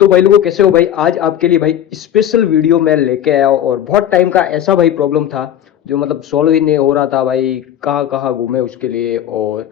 तो भाई लोगों कैसे हो भाई। आज आपके लिए भाई स्पेशल वीडियो मैं लेके आया हूँ और बहुत टाइम का ऐसा भाई प्रॉब्लम था जो मतलब सॉल्व ही नहीं हो रहा था भाई। कहाँ कहाँ घूमे उसके लिए और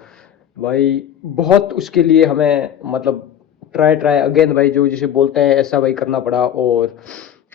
भाई बहुत उसके लिए हमें मतलब ट्राई ट्राई अगेन भाई जो जिसे बोलते हैं ऐसा भाई करना पड़ा। और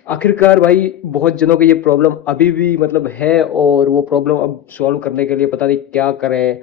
आखिरकार भाई बहुत जनों की ये प्रॉब्लम अभी भी मतलब है और वो प्रॉब्लम अब सॉल्व करने के लिए पता नहीं क्या करें,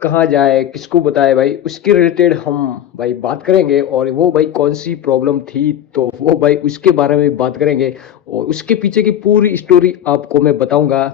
कहाँ जाए, किसको बताए भाई। उसके रिलेटेड हम भाई बात करेंगे और वो भाई कौन सी प्रॉब्लम थी तो वो भाई उसके बारे में बात करेंगे और उसके पीछे की पूरी स्टोरी आपको मैं बताऊंगा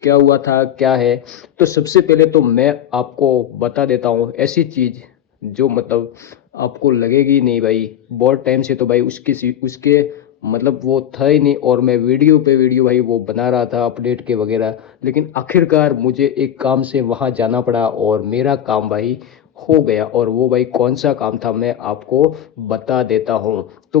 क्या हुआ था क्या है। तो सबसे पहले तो मैं आपको बता देता हूँ ऐसी चीज जो मतलब आपको लगेगी नहीं भाई। बहुत टाइम से तो भाई उसके उसके मतलब वो था ही नहीं और मैं वीडियो पे वीडियो भाई वो बना रहा था अपडेट के वगैरह। लेकिन आखिरकार मुझे एक काम से वहां जाना पड़ा और मेरा काम भाई हो गया। और वो भाई कौन सा काम था मैं आपको बता देता हूँ। तो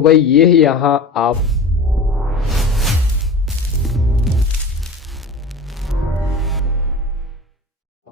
भाई ये यहाँ आप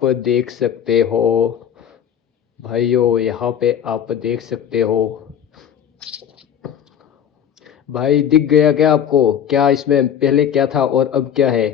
देख सकते हो भाइयों, यहाँ पे आप देख सकते हो। भाई दिख गया क्या आपको? क्या इसमें पहले क्या था और अब क्या है?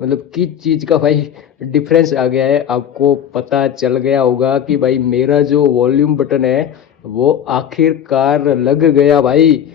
मतलब किस चीज का भाई डिफरेंस आ गया है? आपको पता चल गया होगा कि भाई मेरा जो वॉल्यूम बटन है वो आखिरकार लग गया भाई।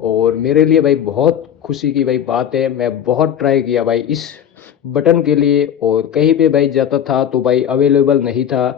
और मेरे लिए भाई बहुत खुशी की भाई बात है। मैं बहुत ट्राई किया भाई इस बटन के लिए और कहीं पे भाई जाता था तो भाई अवेलेबल नहीं था।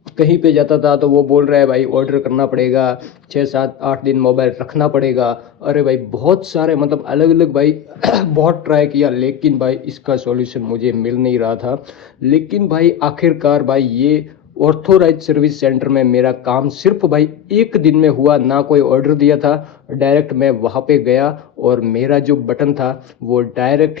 कहीं पे जाता था तो वो बोल रहा है भाई ऑर्डर करना पड़ेगा, 6 7 8 दिन मोबाइल रखना पड़ेगा। अरे भाई बहुत सारे मतलब अलग अलग भाई बहुत ट्राई किया लेकिन भाई इसका सॉल्यूशन मुझे मिल नहीं रहा था। लेकिन भाई आखिरकार भाई ये ऑर्थोराइज सर्विस सेंटर में मेरा काम सिर्फ भाई एक दिन में हुआ। ना कोई ऑर्डर दिया था, डायरेक्ट मैं वहाँ पे गया और मेरा जो बटन था वो डायरेक्ट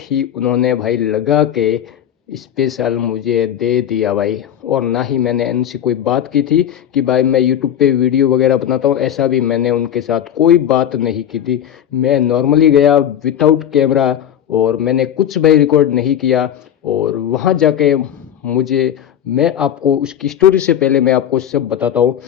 ही उन्होंने भाई लगा के स्पेशल मुझे दे दिया भाई। और ना ही मैंने इनसे कोई बात की थी कि भाई मैं यूट्यूब पे वीडियो वगैरह बनाता हूँ, ऐसा भी मैंने उनके साथ कोई बात नहीं की थी। मैं नॉर्मली गया विदाउट कैमरा और मैंने कुछ भाई रिकॉर्ड नहीं किया। और वहाँ जाके मुझे मैं आपको उसकी स्टोरी से पहले मैं आपको सब बताता हूँ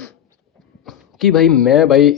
कि भाई मैं भाई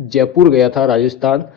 जयपुर गया था राजस्थान।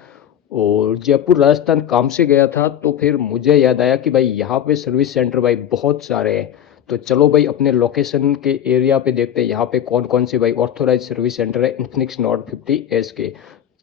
और जयपुर राजस्थान काम से गया था तो फिर मुझे याद आया कि भाई यहाँ पे सर्विस सेंटर भाई बहुत सारे हैं। तो चलो भाई अपने लोकेशन के एरिया पे देखते हैं यहाँ पे कौन कौन से भाई ऑथोराइज सर्विस सेंटर है इन्फिनिक्स नॉट 50 एस के।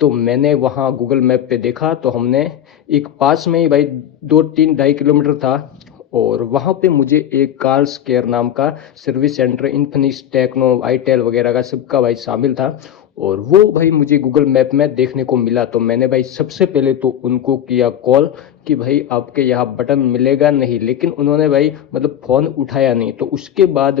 तो मैंने वहाँ गूगल मैप पे देखा तो हमने एक पास में ही भाई 2 3 2.5 किलोमीटर था। और वहाँ पे मुझे एक कार्स केयर नाम का service centre Infinix Tecno itel वगैरह का सबका भाई शामिल था। और वो भाई मुझे गूगल मैप में देखने को मिला तो मैंने भाई सबसे पहले तो उनको किया कॉल कि भाई आपके यहाँ बटन मिलेगा नहीं। लेकिन उन्होंने भाई मतलब फ़ोन उठाया नहीं। तो उसके बाद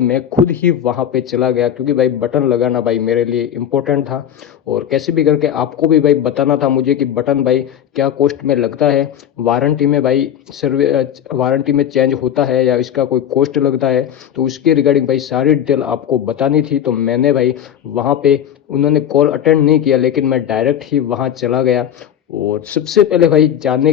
मैं खुद ही वहाँ पे चला गया क्योंकि भाई बटन लगाना भाई मेरे लिए इम्पोर्टेंट था। और कैसे भी करके आपको भी भाई बताना था मुझे कि बटन भाई क्या कॉस्ट में लगता है, वारंटी में भाई सर्वे वारंटी में चेंज होता है या इसका कोई कॉस्ट लगता है। तो उसके रिगार्डिंग भाई सारी डिटेल आपको बतानी थी। तो मैंने भाई वहाँ पे उन्होंने कॉल अटेंड नहीं किया लेकिन मैं डायरेक्ट ही वहाँ चला गया। और सबसे पहले भाई जाने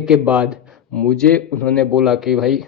के बाद मुझे उन्होंने बोला कि भाई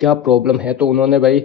क्या प्रॉब्लम है। तो उन्होंने भाई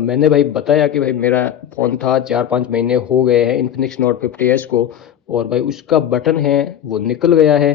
मैंने भाई बताया कि भाई मेरा फ़ोन था 4 5 महीने हो गए हैं इन्फिनिक्स नोट 50 एस को और भाई उसका बटन है वो निकल गया है।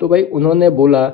तो भाई उन्होंने बोला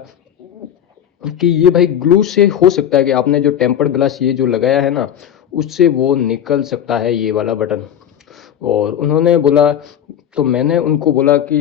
कि ये भाई ग्लू से हो सकता है कि आपने जो टेम्पर्ड ग्लास ये जो लगाया है ना उससे वो निकल सकता है ये वाला बटन। और उन्होंने बोला तो मैंने उनको बोला कि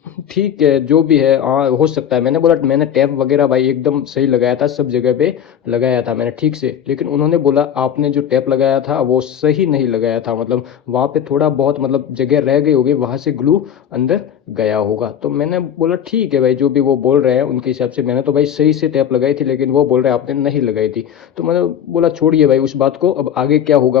ठीक है जो भी है हाँ हो सकता है। मैंने बोला मैंने टैप वगैरह भाई एकदम सही लगाया था, सब जगह पे लगाया था मैंने ठीक से। लेकिन उन्होंने बोला आपने जो टैप लगाया था वो सही नहीं लगाया था, मतलब वहाँ पे थोड़ा बहुत मतलब जगह रह गई होगी, वहाँ से ग्लू अंदर गया होगा। तो मैंने बोला ठीक है भाई जो भी वो बोल रहे हैं उनके हिसाब से मैंने तो भाई सही से टैप लगाई थी लेकिन वो बोल रहे हैं आपने नहीं लगाई थी। तो मैंने बोला छोड़िए भाई उस बात को, अब आगे क्या होगा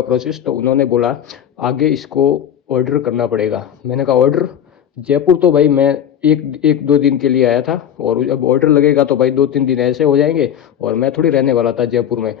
प्रोसेस। तो उन्होंने बोला आगे इसको ऑर्डर करना पड़ेगा। मैंने कहा ऑर्डर? जयपुर तो भाई मैं एक एक दो दिन के लिए आया था और अब ऑर्डर लगेगा तो भाई 2 3 दिन ऐसे हो जाएंगे और मैं थोड़ी रहने वाला था जयपुर में।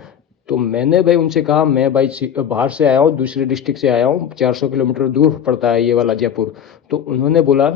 तो मैंने भाई उनसे कहा मैं भाई बाहर से आया हूँ, दूसरे डिस्ट्रिक्ट से आया हूँ, 400 किलोमीटर दूर पड़ता है ये वाला जयपुर। तो उन्होंने बोला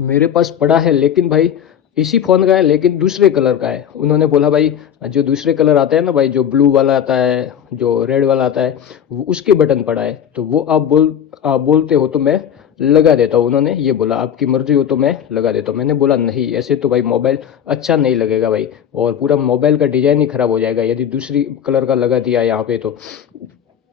मेरे पास पड़ा है लेकिन भाई इसी फ़ोन का है लेकिन दूसरे कलर का है। उन्होंने बोला भाई जो दूसरे कलर आता है ना भाई, जो ब्लू वाला आता है जो रेड वाला आता है वो उसके बटन पड़ा है। तो वो आप बोलते हो तो मैं लगा देता हूँ। उन्होंने ये बोला आपकी मर्जी हो तो मैं लगा देता हूँ। मैंने बोला नहीं, ऐसे तो भाई मोबाइल अच्छा नहीं लगेगा भाई, और पूरा मोबाइल का डिज़ाइन ही ख़राब हो जाएगा यदि दूसरी कलर का लगा दिया यहाँ पे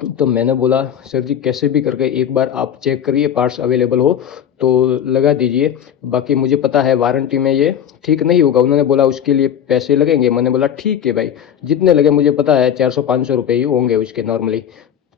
तो मैंने बोला सर जी कैसे भी करके एक बार आप चेक करिए, पार्ट्स अवेलेबल हो तो लगा दीजिए, बाकी मुझे पता है वारंटी में ये ठीक नहीं होगा। उन्होंने बोला उसके लिए पैसे लगेंगे। मैंने बोला ठीक है भाई, जितने लगे मुझे पता है 400-500 रुपये ही होंगे उसके नॉर्मली।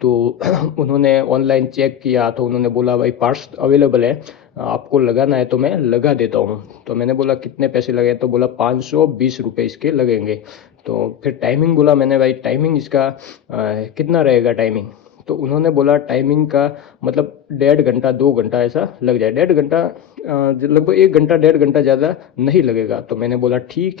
तो उन्होंने ऑनलाइन चेक किया तो उन्होंने बोला भाई पार्ट्स अवेलेबल है, आपको लगाना है तो मैं लगा देता हूँ। तो मैंने बोला कितने पैसे लगे, तो बोला 520 रुपये इसके लगेंगे। तो फिर टाइमिंग बोला मैंने, भाई टाइमिंग इसका कितना रहेगा टाइमिंग। तो उन्होंने बोला टाइमिंग का मतलब 1.5 घंटा 2 घंटा ऐसा लग जाए, 1.5 घंटा लगभग 1 घंटा 1.5 घंटा ज़्यादा नहीं लगेगा। तो मैंने बोला ठीक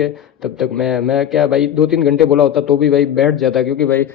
है। तब तक मैं क्या भाई 2-3 घंटे बोला होता तो भी भाई बैठ जाता, क्योंकि भाई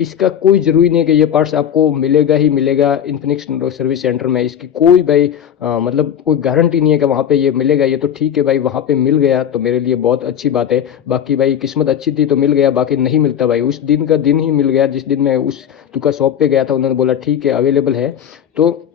इसका कोई ज़रूरी नहीं है कि ये पार्ट्स आपको मिलेगा ही मिलेगा इन्फिनिक्स सर्विस सेंटर में। इसकी कोई भाई मतलब कोई गारंटी नहीं है कि वहाँ पे ये मिलेगा। ये तो ठीक है भाई, वहाँ पे मिल गया तो मेरे लिए बहुत अच्छी बात है। बाकी भाई किस्मत अच्छी थी तो मिल गया, बाकी नहीं मिलता भाई। उस दिन का दिन ही मिल गया जिस दिन मैं उस दुकान शॉप पे गया था। उन्होंने बोला ठीक है अवेलेबल है। तो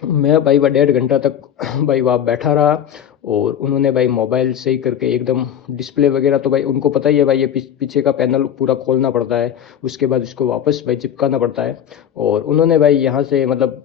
मैं भाई वह 1.5 घंटा तक भाई वहाँ बैठा रहा, और उन्होंने भाई मोबाइल सही करके एकदम डिस्प्ले वगैरह, तो भाई उनको पता ही है भाई ये पीछे का पैनल पूरा खोलना पड़ता है, उसके बाद इसको वापस भाई चिपकाना पड़ता है। और उन्होंने भाई यहाँ से मतलब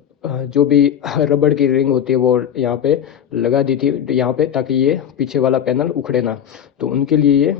जो भी रबड़ की रिंग होती है वो यहाँ पे लगा दी थी यहाँ पे, ताकि ये पीछे वाला पैनल उखड़े ना, तो उनके लिए ये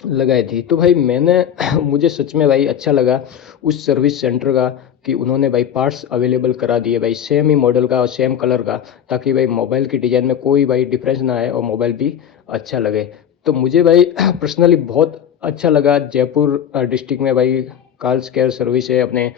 लगाई थी। तो भाई मैंने मुझे सच में भाई अच्छा लगा उस सर्विस सेंटर का कि उन्होंने भाई पार्ट्स अवेलेबल करा दिए भाई, सेम ही मॉडल का और सेम कलर का, ताकि भाई मोबाइल की डिज़ाइन में कोई भाई डिफरेंस ना आए और मोबाइल भी अच्छा लगे। तो मुझे भाई पर्सनली बहुत अच्छा लगा। जयपुर डिस्ट्रिक्ट में भाई कार्ल्स केयर सर्विस है अपने,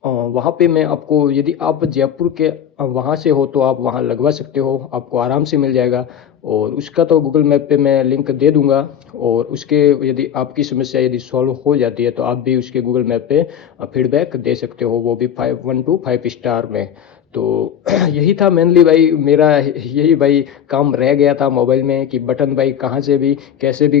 वहाँ पे मैं आपको, यदि आप जयपुर के वहाँ से हो तो आप वहाँ लगवा सकते हो, आपको आराम से मिल जाएगा। और उसका तो गूगल मैप पे मैं लिंक दे दूंगा, और उसके यदि आपकी समस्या यदि सॉल्व हो जाती है तो आप भी उसके गूगल मैप पे फीडबैक दे सकते हो, वो भी 1 to 5 स्टार में। तो यही था मेनली भाई मेरा, यही भाई काम रह गया था मोबाइल में कि बटन भाई कहाँ से भी कैसे भी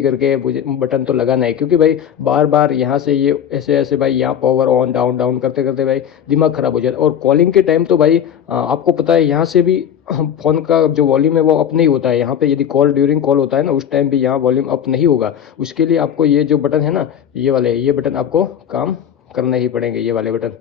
करके मुझे बटन तो लगाना है, क्योंकि भाई बार बार यहाँ से ये ऐसे ऐसे भाई यहाँ पावर ऑन डाउन डाउन करते करते भाई दिमाग ख़राब हो जाता है। और कॉलिंग के टाइम तो भाई आपको पता है यहाँ से भी फ़ोन का जो वॉल्यूम है वो अप नहीं होता है। यहाँ पे यदि कॉल ड्यूरिंग कॉल होता है ना, उस टाइम भी यहाँ वॉल्यूम अप नहीं होगा। उसके लिए आपको ये जो बटन है ना, ये वाले, ये बटन आपको काम करना ही पड़ेंगे। ये वाले बटन,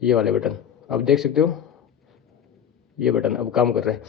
ये वाले बटन आप देख सकते हो, ये बटन अब काम कर रहे हैं।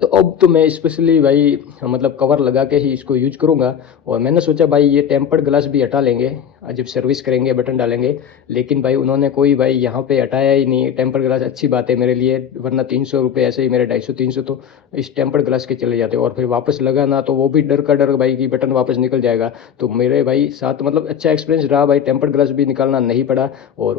तो अब तो मैं स्पेशली भाई मतलब कवर लगा के ही इसको यूज करूंगा। और मैंने सोचा भाई ये टेम्पर्ड ग्लास भी हटा लेंगे जब सर्विस करेंगे, बटन डालेंगे। लेकिन भाई उन्होंने कोई भाई यहाँ पे हटाया ही नहीं। टेम्पर्ड ग्लास अच्छी बात है मेरे लिए, वरना 300 रुपये ऐसे ही मेरे 250-300 तो इस टेम्पर्ड ग्लास के चले जाते। और फिर वापस लगाना तो वो भी डर का डर भाई कि बटन वापस निकल जाएगा। तो मेरे भाई साथ मतलब अच्छा एक्सपीरियंस रहा भाई, टेम्पर्ड ग्लास भी निकालना नहीं पड़ा, और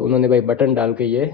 उन्होंने भाई बटन डाल के ये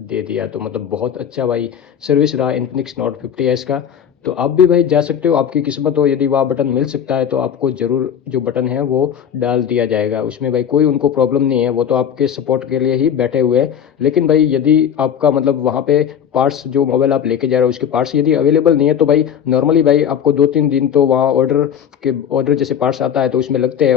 दे दिया। तो मतलब बहुत अच्छा भाई सर्विस रहा इन्फिनिक्स नोट 50s का। तो आप भी भाई जा सकते हो, आपकी किस्मत हो, यदि वह बटन मिल सकता है तो आपको ज़रूर जो बटन है वो डाल दिया जाएगा। उसमें भाई कोई उनको प्रॉब्लम नहीं है, वो तो आपके सपोर्ट के लिए ही बैठे हुए हैं। लेकिन भाई यदि आपका मतलब वहाँ पे पार्ट्स जो मोबाइल आप लेके जा रहे हो उसके पार्ट्स यदि अवेलेबल नहीं है तो भाई नॉर्मली भाई आपको 2-3 दिन तो वहाँ ऑर्डर जैसे पार्ट्स आता है तो उसमें लगते हैं।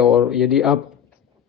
और यदि आप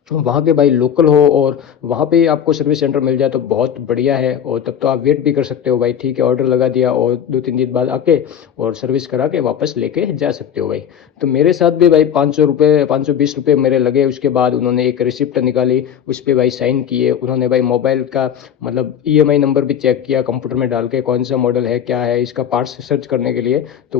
वहाँ के भाई लोकल हो और वहाँ पे आपको सर्विस सेंटर मिल जाए तो बहुत बढ़िया है। और तब तो आप वेट भी कर सकते हो भाई, ठीक है ऑर्डर लगा दिया और 2-3 दिन बाद आके और सर्विस करा के वापस लेके जा सकते हो भाई। तो मेरे साथ भी भाई 500 रुपये 520 रुपये मेरे लगे। उसके बाद उन्होंने एक रिसिप्ट निकाली, उस पर भाई साइन किए। उन्होंने भाई मोबाइल का मतलब EMI नंबर भी चेक किया कंप्यूटर में डाल के, कौन सा मॉडल है क्या है इसका, पार्ट्स सर्च करने के लिए, तो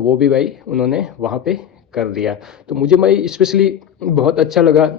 वो भी भाई उन्होंने वहाँ पे कर दिया। तो मुझे भाई स्पेशली बहुत अच्छा लगा।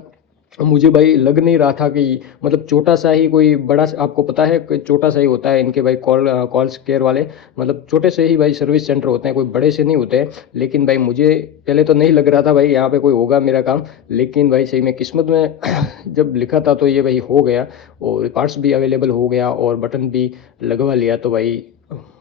मुझे भाई लग नहीं रहा था कि मतलब छोटा सा ही कोई बड़ा, आपको पता है कि छोटा सा ही होता है इनके भाई कॉल्स केयर वाले, मतलब छोटे से ही भाई सर्विस सेंटर होते हैं, कोई बड़े से नहीं होते हैं। लेकिन भाई मुझे पहले तो नहीं लग रहा था भाई यहाँ पे कोई होगा मेरा काम, लेकिन भाई सही में किस्मत में जब लिखा था तो ये भाई हो गया, और पार्ट्स भी अवेलेबल हो गया और बटन भी लगवा लिया। तो भाई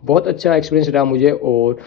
बहुत अच्छा एक्सपीरियंस रहा मुझे। और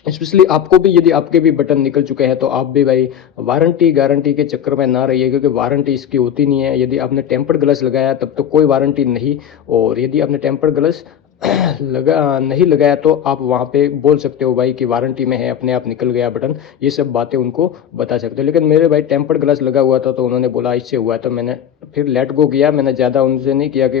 स्पेशली आपको भी, यदि आपके भी बटन निकल चुके हैं तो आप भी भाई वारंटी गारंटी के चक्कर में ना रहिए, क्योंकि वारंटी इसकी होती नहीं है। यदि आपने टेम्पर्ड ग्लास लगाया तब तो कोई वारंटी नहीं, और यदि आपने टेम्पर्ड ग्लास नहीं लगाया तो आप वहाँ पे बोल सकते हो भाई कि वारंटी में है, अपने आप निकल गया बटन, ये सब बातें उनको बता सकते हो। लेकिन मेरे भाई टेम्पर्ड ग्लास लगा हुआ था तो उन्होंने बोला इससे हुआ है, तो मैंने फिर लेट गो किया। मैंने ज़्यादा उनसे नहीं किया कि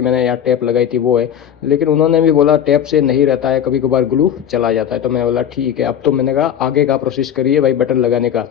मैंने यहाँ टैप लगाई थी वो है, लेकिन उन्होंने भी बोला टैप से नहीं रहता है, कभी कभार ग्लू चला जाता है। तो मैंने बोला ठीक है। अब तो मैंने कहा आगे का प्रोसेस करिए भाई बटन लगाने का।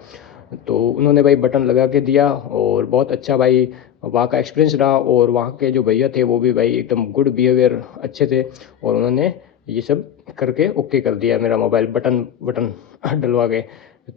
तो उन्होंने भाई बटन लगा के दिया और बहुत अच्छा भाई वहाँ का एक्सपीरियंस रहा। और वहाँ के जो भैया थे वो भी भाई एकदम गुड बिहेवियर, अच्छे थे, और उन्होंने ये सब करके ओके कर दिया मेरा मोबाइल बटन बटन डलवा के।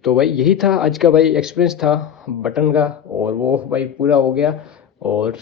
तो भाई यही था आज का भाई एक्सपीरियंस था बटन का, और वो भाई पूरा हो गया। और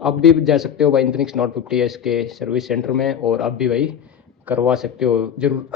आप भी जा सकते हो भाई इन्फिनिक्स नोट 50 के सर्विस सेंटर में, और आप भी भाई करवा सकते हो ज़रूर।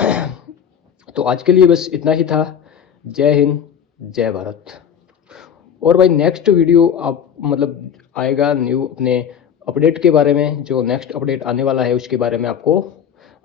तो आज के लिए बस इतना ही था। जय हिंद, जय भारत। और भाई नेक्स्ट वीडियो आप मतलब आएगा न्यू अपने अपडेट के बारे में, जो नेक्स्ट अपडेट आने वाला है उसके बारे में आपको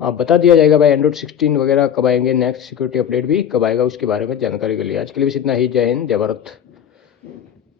बता दिया जाएगा भाई। एंड्रॉइड 16 वगैरह कब आएंगे, नेक्स्ट सिक्योरिटी अपडेट भी कब आएगा, उसके बारे में जानकारी के लिए आज के लिए बस इतना ही। जय हिंद, जय भारत।